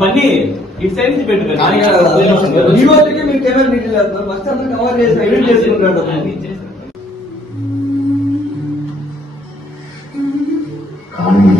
బండి ఇటు సైడ్ నుంచి పెట్టు మీ కెమెరా నీటి ఫస్ట్ అంతా కవర్ చేసి ఎడిట్ చేసుకుంటాడు. కానీ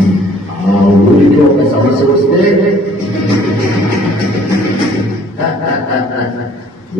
ఆ ఊరికి ఒక సమస్య వస్తే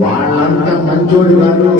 వాళ్ళంతా మంచోళ్ళు వాళ్ళు.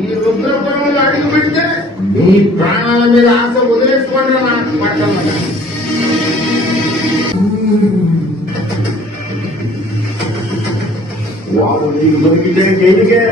ఈ రుద్రపురంలో అడుగు పెడితే మీ ప్రాణాల మీద ఆశ వదిలేసుకోండి నాకు పట్టణం. వాడు నీకు దొరికితే జైలుకే,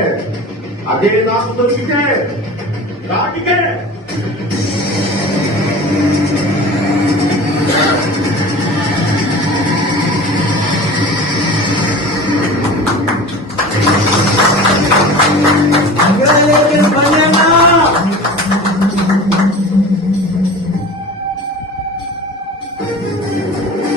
అదే నాకు దొరికితే కాటికే.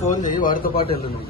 ఫోన్ చేయి, వాడితో పాటు వెళ్ళు.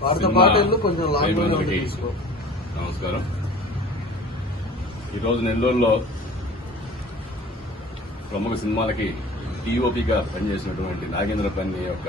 వాడితో పాటు వెళ్ళు, కొంచెం లాంగ్ తీసుకో. నమస్కారం. ఈరోజు నెల్లూరులో ప్రముఖ సినిమాలకి టీఓపీగా పనిచేసినటువంటి నాగేంద్ర పన్ని యొక్క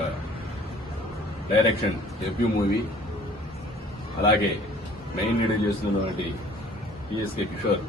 డైరెక్షన్ డెబ్యూ మూవీ, అలాగే మెయిన్ లీడ్ చేస్తున్నటువంటి PSK Kishore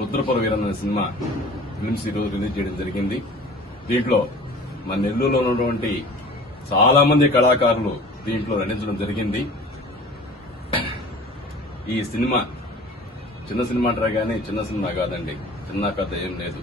Rudrapura Veeranna cinema films ఈరోజు రిలీజ్ చేయడం జరిగింది. దీంట్లో మన నెల్లూరులో ఉన్నటువంటి చాలా మంది కళాకారులు దీంట్లో నటించడం జరిగింది. ఈ సినిమా చిన్న సినిమా అంటారా కానీ చిన్న సినిమా కాదండి. చిన్న కథ ఏం లేదు.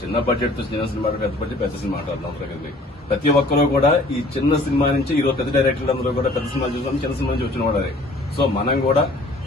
చిన్న బడ్జెట్ తో చిన్న సినిమా, పెద్ద బడ్జెట్ పెద్ద సినిమా అంటారు అవసరం కదండి. ప్రతి ఒక్కరూ కూడా ఈ చిన్న సినిమా నుంచి ఈరోజు పెద్ద డైరెక్టర్లు అందరూ కూడా పెద్ద సినిమా చూసాం, చిన్న సినిమా నుంచి వచ్చిన వాడే. సో మనం కూడా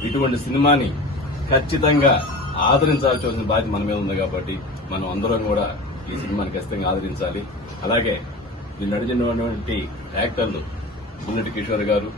ఇటువంటి సినిమాని ఖచ్చితంగా ఆదరించాల్సిన బాధ్యత మన మీద ఉంది కాబట్టి మనం అందరం కూడా ఈ సినిమాని ఖచ్చితంగా ఆదరించాలి. అలాగే వీళ్ళు నడిచినటువంటి యాక్టర్లు బుల్లెట్ కిషోర్ గారు,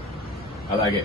అలాగే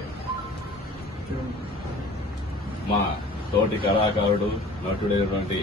మా తోటి కళాకారుడు నటుడైనటువంటి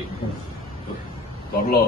త్వరలో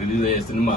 రిలీజ్ అయ్యే సినిమా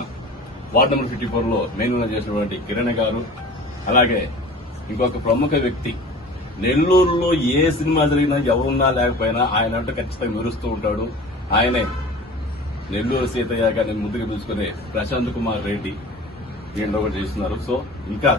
వార్డ్ నెంబర్ 54లో మెయిన్ చేసినటువంటి కిరణ్ గారు, అలాగే ఇంకొక ప్రముఖ వ్యక్తి నెల్లూరులో ఏ సినిమా జరిగినా ఎవరున్నా లేకపోయినా ఆయన అంటే ఖచ్చితంగా మెరుస్తూ ఉంటాడు. ఆయనే నెల్లూరు సీతయ్య గారిని ముందుకు పిలుచుకునే ప్రశాంత్ కుమార్ రెడ్డి దీంట్లో కూడా చేస్తున్నారు. సో ఇంకా